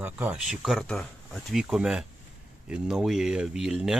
Na ką, šį kartą atvykome į naująją Vilnią,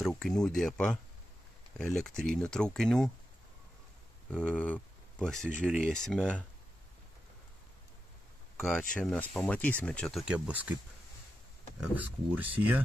traukinių dėpą, elektrinių traukinių. Pasižiūrėsime, ką čia mes pamatysime. Čia tokia bus kaip ekskursija.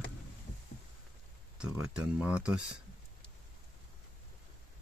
Tai va, ten matos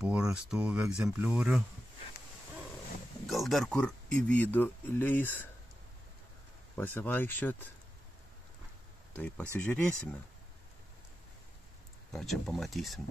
porą stovių egzempliorių. Gal dar kur į vidų leis pasivaikščiot. Tai pasižiūrėsime, ką čia pamatysim.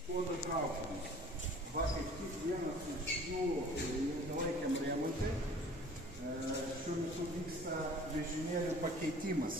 Škoda traukinys. Va, kaip tik vienas iš jų ilgalaikiam remontui. Šiuo metu vyksta vežimėlių pakeitimas.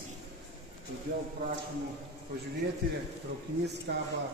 Todėl prašom pažiūrėti, traukinys kaba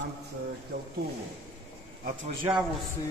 ant keltuvų. Atvažiavus į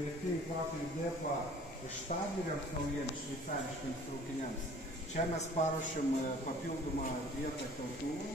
elektrinį traukinį dėpą štageriams naujiems šveicariškiams traukiniams, čia mes paruošėm papildomą vietą keltuvų,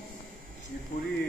į kurį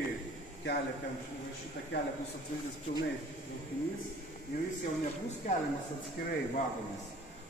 šitą kelią bus atvažiavęs pilnai traukinys ir jis jau nebus keliamas atskirai vagonais,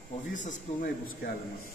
o visas pilnai bus keliamas.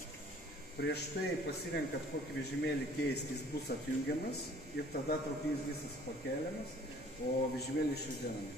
Prieš tai pasirenkat kokį vežimėlį keisti, jis bus atjungiamas ir tada traukinys visas pakeliamas, o vežimėlį išridenami.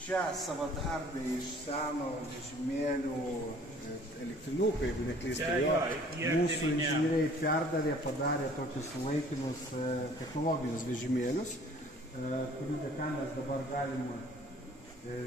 Čia savadarbė iš seno vežimėlių elektrinukai, jeigu neklystu, mūsų inžinieriai perdavė, padarė tokius laikinus technologinius vežimėlius, kurių dėka mes dabar galime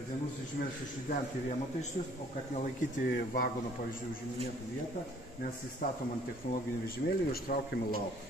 vienus vežimėlius išridenti ir remontą išsiųsti, o kad nelaikyti vagono, pavyzdžiui, užiminėtų vietą, mes įstatom ant technologinį vežimėlį ir ištraukiam į lauką.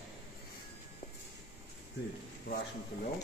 Tai, prašom toliau.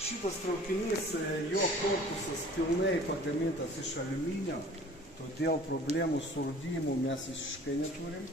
Šitas traukinys, jo korpusas pilnai pagamintas iš aliuminio, todėl problemų su rūdimu mes visiškai neturim.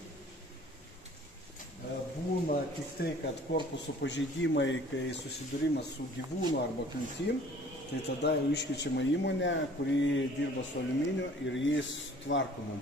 Būna tik tai, kad korpuso pažeidimai, kai susidūrimas su gyvūnu arba kliūtim, tai tada jau iškeičiama įmonė, kuri dirba su aliuminiu ir jis tvarkoma.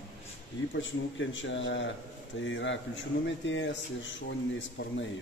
Ypač nukenčia, tai yra kliūčių numetėjas ir šoniniai sparnai.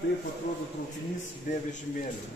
Taip atrodo traukinys be vežimėlių.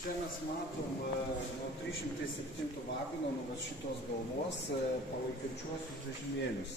Čia mes matom nuo 307 vagono, nuo šitos galvos, palaikančiuosius vežimėlius.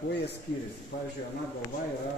Kuo jie skiriasi? Pavyzdžiui, ana galva yra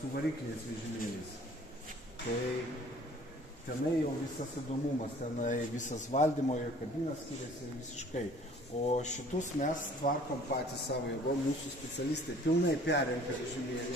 su varikliniais vežimėliais. Tai tenai jau visas įdomumas, tenai visas valdymo ir kabinas skiriasi visiškai. O šitus mes tvarkom patys savo jėgom, mūsų specialistai pilnai perrenka vežimėlį.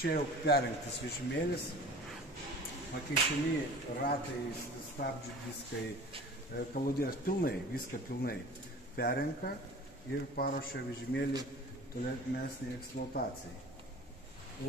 Čia jau perrenktas vežimėlis. Pakeičiami ratai, stabdžių diskai, kalodėras pilnai, viską pilnai perrenka ir paruošia vežimėlį tolimesnei eksploatacijai.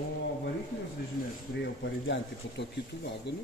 O variklinius vežimėlius, kurie jau paridenti po to kitų vagonų,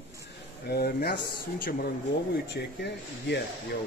mes siunčiam rangovui į Čekiją, jie jau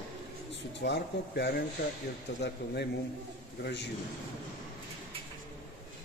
sutvarko, perrenka ir tada pilnai mums grąžina.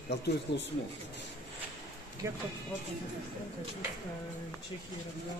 Gal turit klausimų? Kiek toks procesas užtrunka atsiųsti Čekiją ir atgal?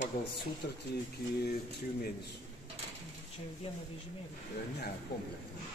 Pagal sutartį iki 3 mėnesių. Čia jau vieną vežimėlį? Ne, komplektas.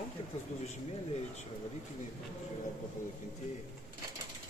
Komplektas 2 vežimėliai, čia varikliniai, čia arba palaikantieji.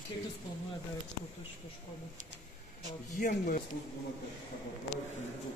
Kiek jūs planuoja dar eksploatuoti šitą Škodą? Jiem būna, kad projektų.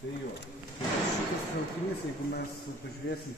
Tai jo. Šitas traukinys, jeigu mes pažiūrėsim,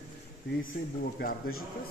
tai jisai buvo perdažytas.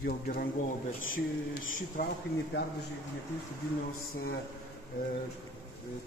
Vėlgi rangovo, bet šį traukinį perdažė, jeigu neklystu, Vilniaus,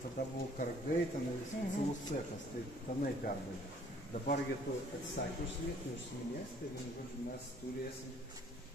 tada buvo Kargai, ten specialus cechas, tai tenai perdažė. Dabar jie to atsisakė užsimėti, neužsiminės, tai mes turėsim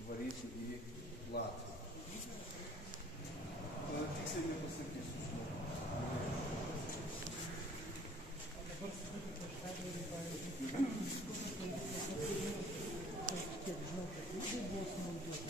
varyti į Latviją. Tiksliai nepasakysiu, Dabar sakyti, kad štageriai, pavyzdžiui, kiek žinau, kad tai buvo sunaudotas.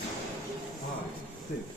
Taip.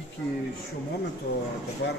Iki šiuo momento dabar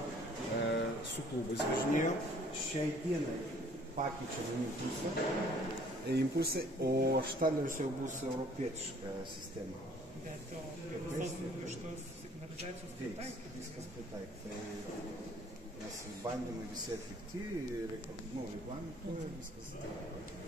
su klubais važinėjo. Šiai dienai pakeičiam impulsai, o štalerius jau bus europietiška sistema. Bet visos šitos signalizacijos pritaikyti. Viskas pritaikyti. Nes bandymai visi atlikti, reglamentuoja, viskas pritaikyti.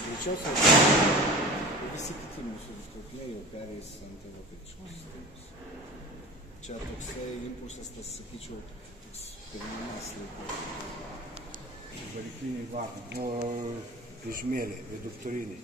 Greičiausiai visi kiti mūsų visuoklė jau perės ant europietiškos sistemos. Čia toksai impulsas, tas, sakyčiau, toks pirminis laikas. Varikliniai vežimėliai, reduktoriniai,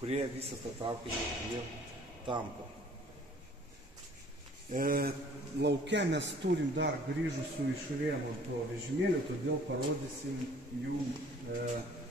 kurie visą tą traukinį tampo. Lauke mes turim dar grįžusių iš remonto vežimėlių, todėl parodysim jų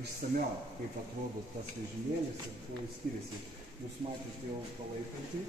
išsamiau, kaip atrodo tas vežimėlis ir kuo jis skiriasi. Jūs matėte jau palaikantį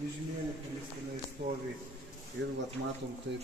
vežimėlį, kuris tenai stovi. Ir matom taip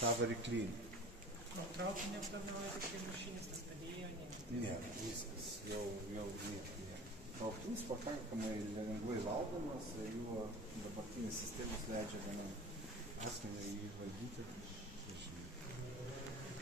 tą variklinį. O traukinį aptarnauja tik mašinis, tas padėjo? Ne, viskas, jau nėra. Traukinys pakankamai lengvai valdomas, jų dabartinės sistemas leidžia vienam asmeniui jį valdyti.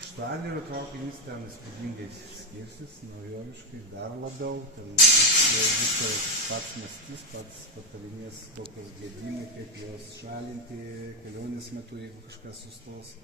Štalerio traukinys ten įspūdingai skirsis, naujoviškai, dar labiau. Ten jau viskas pats mąstys, pats patarinės kokios gedimai, kaip juos šalinti kelionės metu, jeigu kažkas sustos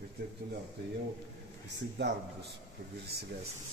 ir taip toliau. Tai jau jisai dar bus progresyvesnis.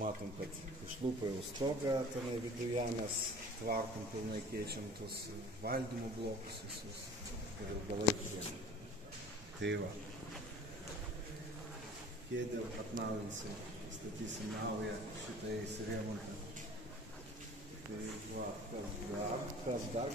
Matom, kad išlūpa jau stogą tenai viduje, mes tvarkom pilnai, keičiam tos valdymo blokus visus ir ilgalai turėjom. Tai va. Kėdė atnaujinsim, statysim naują šitą įsiremontą. Tai va, kas dar.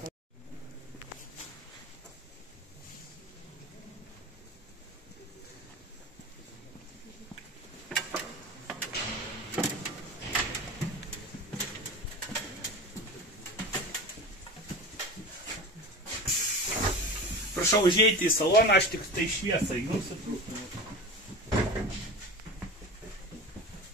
Prašau užeiti į saloną, aš tik tai šviesą jums atrūpinu.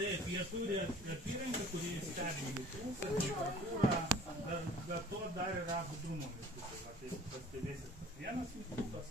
Taip, jie turi apyrankę, kurie stebi mygtuką, temperatūrą, bet to dar yra budrumo mygtukai. Tai pastebėsit, vienas mygtukas,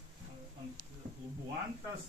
ant lubų antras.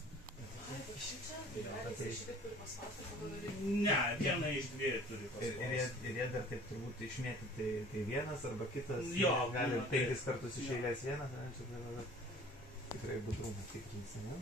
Ne, vieną iš dviejų turi paspausti. Ir jie dar taip turbūt išmėtyti, tai vienas arba kitas, gali 5 kartus iš eilės vienas, tikrai budrumas tikrins, ne?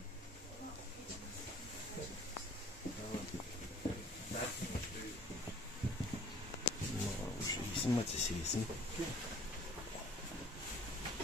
Užeisim, atsisėsim.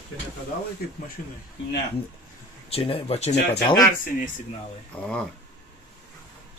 Čia ne pedalai kaip mašinai? Ne. Čia ne pedalai? Čia garsiniai signalai.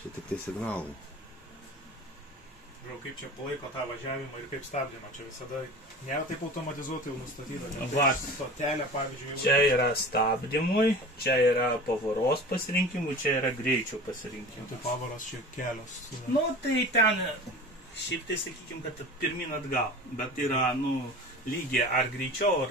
Čia tik tai signalai. Žiūrėjau, kaip čia palaiko tą važiavimą ir kaip stabdymą. Čia visada nėra taip automatizuotai jau nustatyta. Stotelė, pavyzdžiui. Čia yra stabdymui, čia yra pavaros pasirinkimui, čia yra greičio pasirinkimui. Tai pavaros čia kelios. Nu, tai ten, šiaip tai sakykim, kad pirmin atgal. Bet yra, lygiai ar greičiau,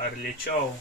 ar lėčiau.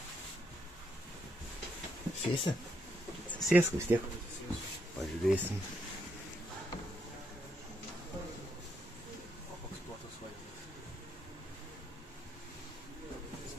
Sėsi? Sėsk vis tiek. Pažiūrėsim.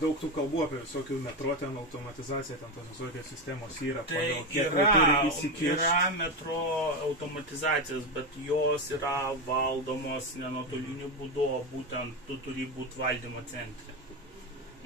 Daug tų kalbų apie visokių metro ten automatizaciją, ten tos visokios sistemos yra. Tai yra metro automatizacijos, bet jos yra valdomos nenuotoliniu būdu, būtent tu turi būti valdymo centre.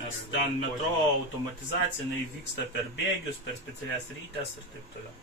Nes ten metro automatizacija vyksta per bėgius, per specialias rytes ir taip toliau.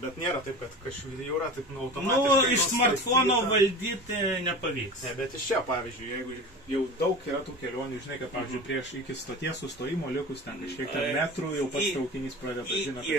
Bet nėra taip, kad kažkaip jau yra taip automatiškai. Nu, iš smartfono valdyti nepavyks. Ne, bet iš čia, pavyzdžiui, jeigu jau daug yra tų kelionių, žinai, kad, pavyzdžiui, prieš iki stoties sustojimo likus ten kažkiek ten metrų, jau pats traukinys pradeda žinoti.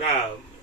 Yra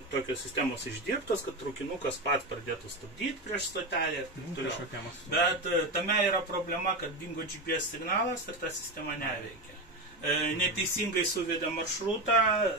tokios sistemos išdirbtos, kad traukinukas pats pradėtų stabdyti prieš stotelį ir taip toliau. Bet tame yra problema, kad dingo GPS signalas ir ta sistema neveikia. Neteisingai suvedė maršrutą,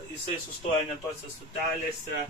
jisai sustoja ne tose stotelėse,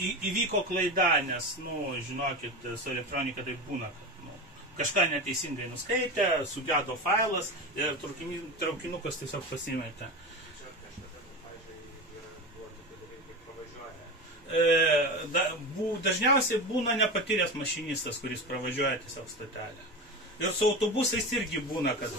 įvyko klaida, nes, nu, žinokit, su elektronika tai būna, kad kažką neteisingai nuskaitė, sugedo failas ir traukinukas tiesiog pasimetė. Dažniausiai būna nepatyręs mašinistas, kuris pravažiuoja tiesiog stotelę. Ir su autobusais irgi būna, kad...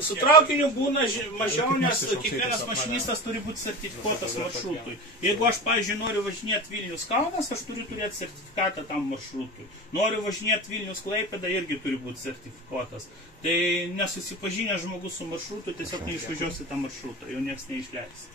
Su traukiniu būna mažiau, nes kiekvienas mašinistas turi būti sertifikuotas maršrutui. Jeigu aš, pavyzdžiui, noriu važinėti Vilnius-Kaunas, aš turiu turėti sertifikatą tam maršrutui. Noriu važinėti Vilnius-Klaipėda, irgi turi būti sertifikuotas. Tai nesusipažinęs žmogus su maršrutu, tiesiog neišvažiuosi tą maršrutą, jau nieks neišleis.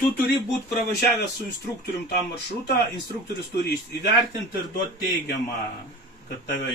Tu turi būti pravažiavęs su instruktorium tą maršrutą, instruktorius turi įvertinti ir duoti teigiamą, kad tave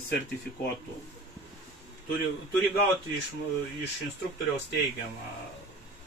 sertifikuotų. Turi gauti iš instruktoriaus teigiamą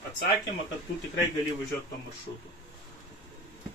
atsakymą, kad tu tikrai gali važiuoti to maršrutu.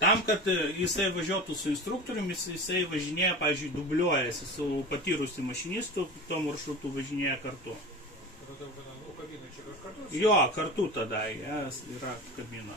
Tam, kad jisai važiuotų su instruktorium, jisai važinėja, pavyzdžiui, dubliuojasi su patyrusiu mašinistu, to maršrutu važinėja kartu. Jo, kartu tada yra kabina.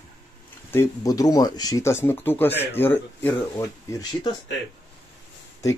Tai budrumo šitas mygtukas ir šitas? Taip. Tai,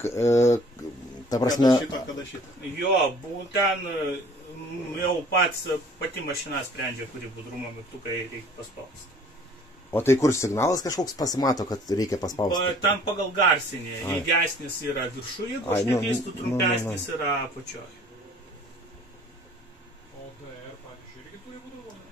ta prasme... Kada šitą? Jo, būtent jau pati mašina sprendžia, kurį budrumo mygtuką reikia paspausti. O tai kur signalas kažkoks pasimato, kad reikia paspausti? Ten pagal garsinį. Ilgesnis yra viršų, jeigu aš neklystų, trumpesnis yra apačioj.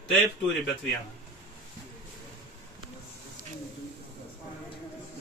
Taip turi, bet vieną.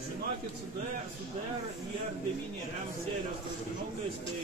Žinokit, su DR IR9M serijos traukinukais, tai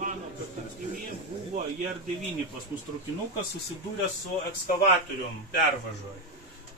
mano patirtimi buvo IR9 pas mus traukinukas susidūręs su ekskavatorium pervažoj.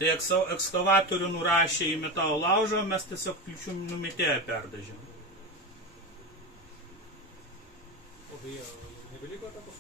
Tai ekskavatorių nurašė į metalo laužą, mes tiesiog kliučių numetėję perdažėm.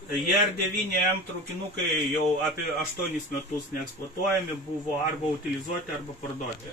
IR9M traukinukai jau apie 8 metus neeksploatuojami buvo arba utilizuoti, arba parduoti.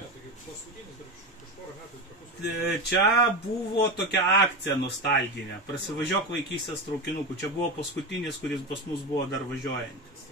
Čia buvo tokia akcija nostalginė, prasivažiuok vaikystės traukinukų. Čia buvo paskutinis, kuris pas mus buvo dar važiuojantis.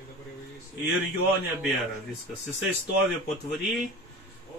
Ir jo nebėra viskas. Jisai stovi po tvary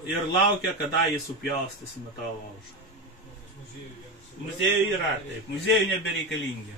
ir laukia, kada jis supjaustys į metalo laužą. Muziejų yra, taip. Muziejų nebereikalingi.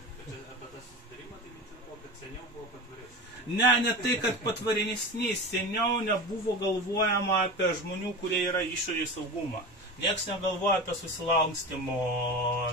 Ne tai, kad patvaresnis, seniau nebuvo galvojama apie žmonių, kurie yra išorės saugumą. Niekas negalvoja apie susilankstimo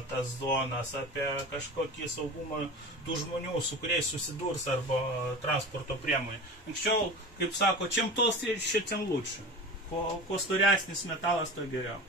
tas zonas, apie kažkokį saugumą tų žmonių, su kuriais susidurs arba transporto priemonė. Anksčiau, kaip sako, čem толстее, тем лучше. Kuo storesnis metalas, to geriau.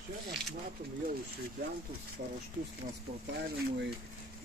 Čia mes matom matom jau išridentus, paruoštus transportavimui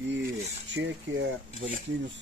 į Čekiją variklinius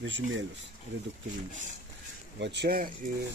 vežimėlius reduktuvinius. Va čia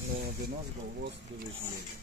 nuo vienos galvos 2 vežimėliai.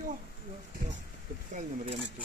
Jo, kapitaliniam remontui.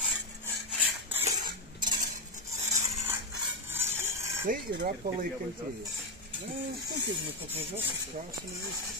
Tai yra palaikantieji. Sunkiai nepatvažiuos, klausimai viskas.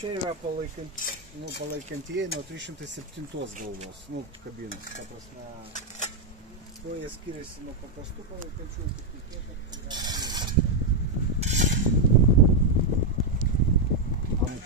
Čia yra palaikantieji nuo 307 galvos, kabinos. Ta prasme, tuo jie skiriasi nuo paprastų palaikančių,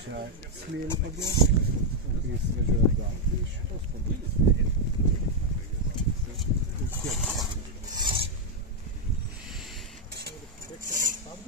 čia smėlį paduos, kai jis važiuoja atgal. Tai šitos paduos.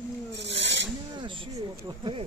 Ne, šiaip,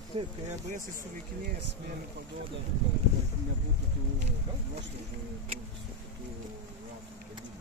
taip, kai ABS suveikinėja, smėlį paduoda, kad nebūtų tų nuošliaužų ir visų kitų ratų dalykų.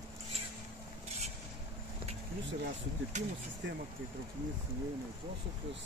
Plius yra sutepimų sistema, kai traukinys įeina į posūkius,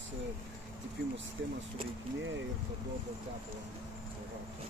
tepimų sistema suveikinėja ir paduoda tepalą ratą.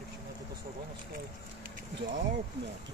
Kaip čia metų tas vagonas stovi? Daug metų.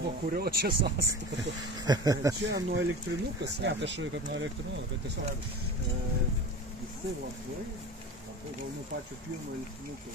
Nuo kurio čia sąstato? Čia nuo elektrinukas. Ne, tai šui, kad nuo elektrinukas, bet tiesiog. Visi labai, gal nuo pačio pirmo elektrinuko.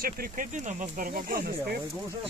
Čia prikabinamas dar vagonas, taip?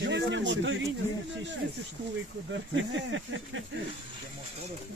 Čia ne motorinis, čia išvis iš tų laikų dar.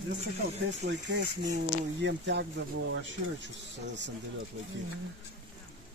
Vis sakau, tais laikais jiem tekdavo širačius sandėliuot laikyti.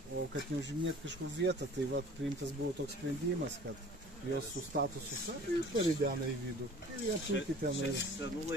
O kad neužiminėt kažkur vietą, tai priimtas buvo toks sprendimas, kad jos sustato su savi ir paridena į vidų. Ir jie puikiai ten...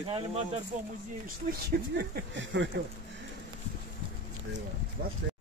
Galima darbo muziejų išlaikyti. Tai va, tai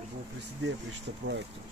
buvo prisidėję prie šito projekto.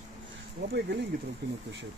Labai galingi traukinukai šiaip.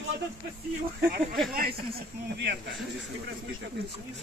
Duodat pasiimą. Atlaisvinsit mums vietą. Tikras miško pinsinys.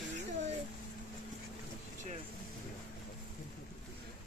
Čia.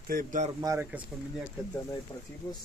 Taip, dar Marekas paminėjo, kad tenai pratybos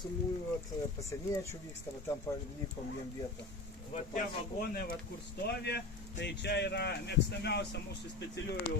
pasieniečių vyksta, va ten palikom jiem vietą. Va tie vagonai, kur stovi, tai čia yra mėgstamiausia mūsų specialiųjų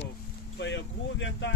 pajėgų vieta,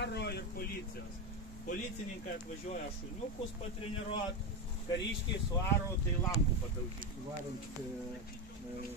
aro ir policijos. Policininkai atvažiuoja šuniukus patreniruot, kariškiai su aro tai lampų padaužyti. Varint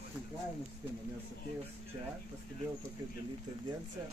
filtravimo sistemą, nes atėjus čia, pastebėjau tokią tendenciją,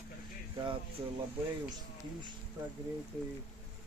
kad labai užsikimšta greitai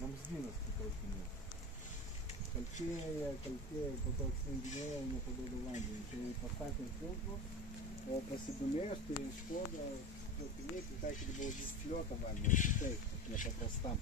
vamzdynas patraukinė. Kalkėja, po to apsijunginėja, nepaduoda vandenį. Tai pastatėm filtrus, o pasidomėjus, tai iškloda traukiniai, pritaikyti buvo distiliuotą vandenį, taip, nepaprastam.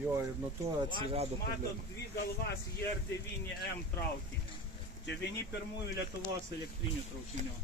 Jo, ir nuo to atsirado problema. Matot dvi galvas JR9M traukinio. Čia vieni pirmųjų Lietuvos elektrinių traukinių.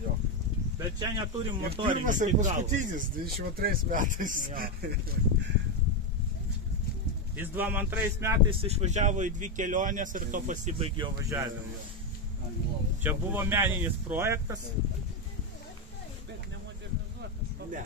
Jo. Bet čia neturim ir motorinių. Pirmas ir paskutinis, 22 metais. Jis 22 metais išvažiavo į 2 kelionės ir to pasibaigė jo važiavimu. Čia buvo meninis projektas. Bet nemodernizuotas. Ne.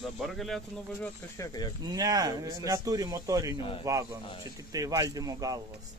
Dabar galėtų nuvažiuoti kažkiek? Ne, neturi motorinių vagonų, čia tik tai valdymo galvos.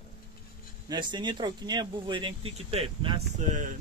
Nes seni traukiniai buvo įrengti kitaip. Mes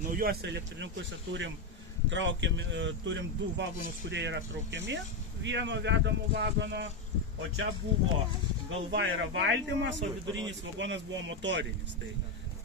naujuose elektriniukuose turim 2 vagonus, kurie yra traukiami, vieno vedamo vagono, o čia buvo galva yra valdymas, o vidurinis vagonas buvo motorinis. Tai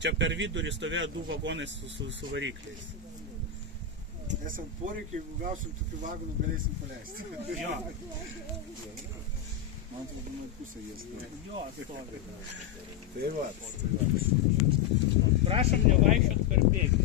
čia per vidurį stovėjo 2 vagonai su varikliais. Esant poreikiai, jeigu gausim tokių vagonų, galėsim paleisti. Jo. Man atrodo, nuo pusę jie stovi. Jo, stovi. Tai va. Prašom nevaikščiot per bėgį.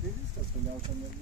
Tai viskas, toliau ten ir